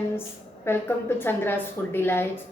friends, welcome to Chandra's Food Delights.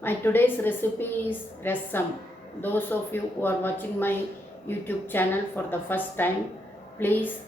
My today's recipe is rasam. Those of you who are watching my YouTube channel for the first time, please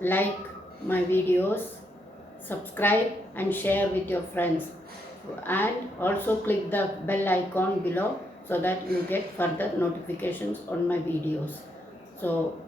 like my videos, subscribe and share with your friends, and also click the bell icon below so that you get further notifications on my videos. So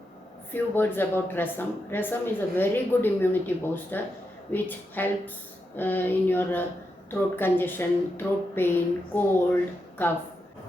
few words about rasam. Rasam is a very good immunity booster which helps in your throat congestion, throat pain, cold, cough.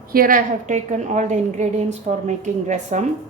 Here I have taken all the ingredients for making rasam.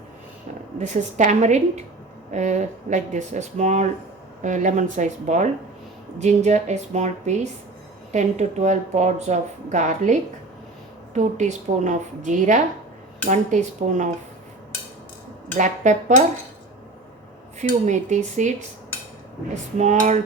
This is tamarind, like this, a small lemon sized ball, ginger a small piece, 10 to 12 pods of garlic, 2 teaspoon of jeera, 1 teaspoon of black pepper, few methi seeds, a small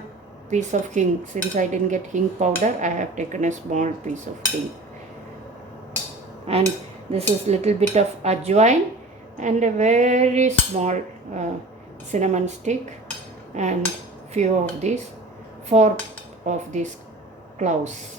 piece of hing. Since I didn't get hing powder, I have taken a small piece of hing. And this is little bit of ajwain and a very small cinnamon stick and few of these, 4 of these cloves.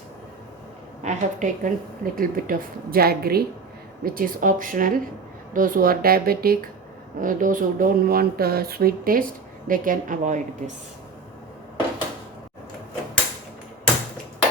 I have taken little bit of jaggery, which is optional. Those who are diabetic, those who don't want sweet taste, they can avoid this.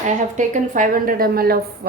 I have taken 500 ml of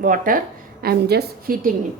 water. I am just heating it.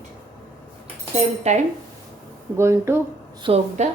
Same time going to soak the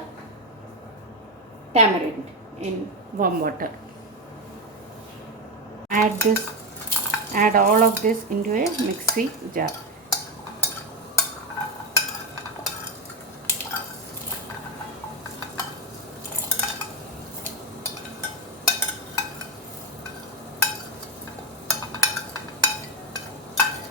tamarind in warm water. Add all of this into a mixie jar.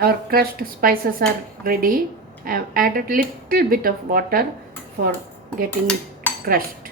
Our crushed spices are ready. I have added little bit of water for getting it crushed.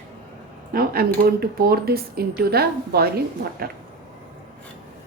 Now I am going to pour this into the boiling water.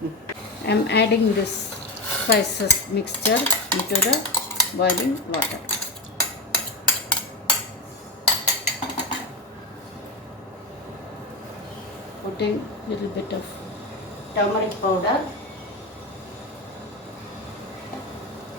I am adding this spices mixture into the boiling water. Putting little bit of turmeric powder,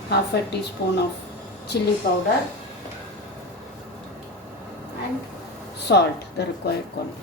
half a teaspoon of chili powder and salt, the required quantity.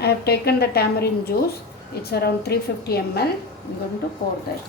I have taken the tamarind juice, it's around 350 ml. I'm going to pour that.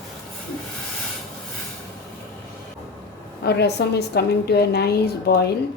Our rasam is coming to a nice boil.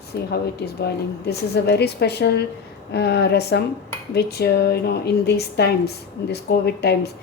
See how it is boiling. This is a very special rasam which in these times, in these COVID times,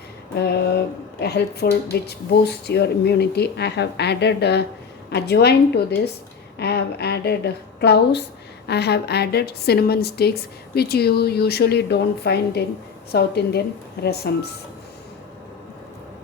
helpful, which boosts your immunity. I have added ajwain to this. I have added cloves. I have added cinnamon sticks, which you usually don't find in South Indian rasams.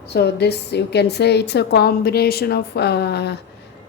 So this, you can say, it's a combination of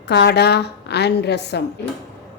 kada and rasam.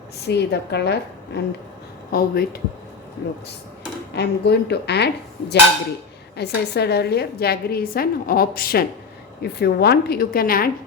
See the color and how it looks. I am going to add jaggery. As I said earlier, jaggery is an option. If you want, you can add.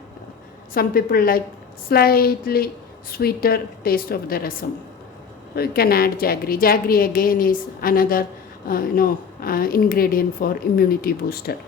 Some people like slightly sweeter taste of the rasam, so you can add jaggery. Jaggery again is another ingredient for immunity booster.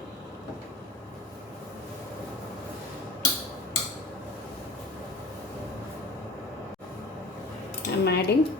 I am adding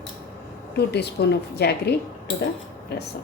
2 teaspoons of jaggery to the rasam.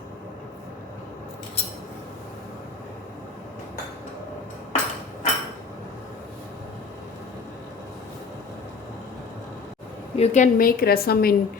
You can make rasam in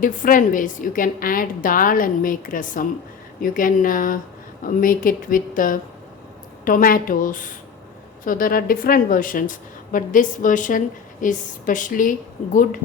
different ways. You can add dal and make rasam. You can make it with tomatoes. So there are different versions, but this version is especially good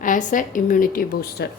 as an immunity booster.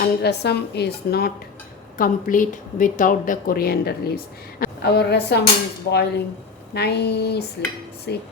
And rasam is not complete without the coriander leaves. Our rasam is boiling nicely. See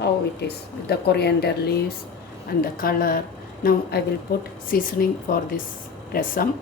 how it is with the coriander leaves and the color. Now I will put seasoning for this rasam.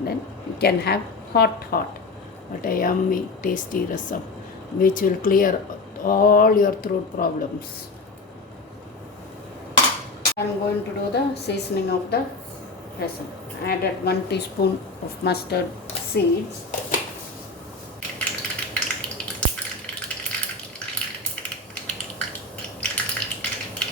Then you can have hot, but a yummy, tasty rasam, which will clear all your throat problems. I am going to do the seasoning of the rasam. I added 1 teaspoon of mustard seeds.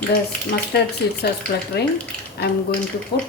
The mustard seeds are spluttering. I am going to put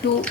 two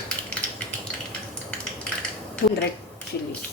red chilies.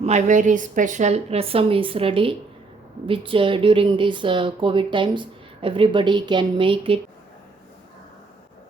My very special rasam is ready, which during these COVID times everybody can make it.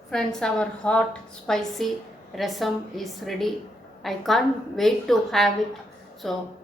Friends, our hot spicy rasam is ready. I can't wait to have it. So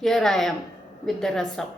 here I am with the rasam.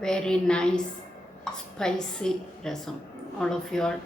Very nice spicy rasam. All of you all,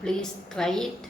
please try it.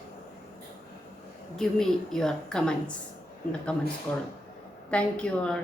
Give me your comments in the comments column. Thank you all.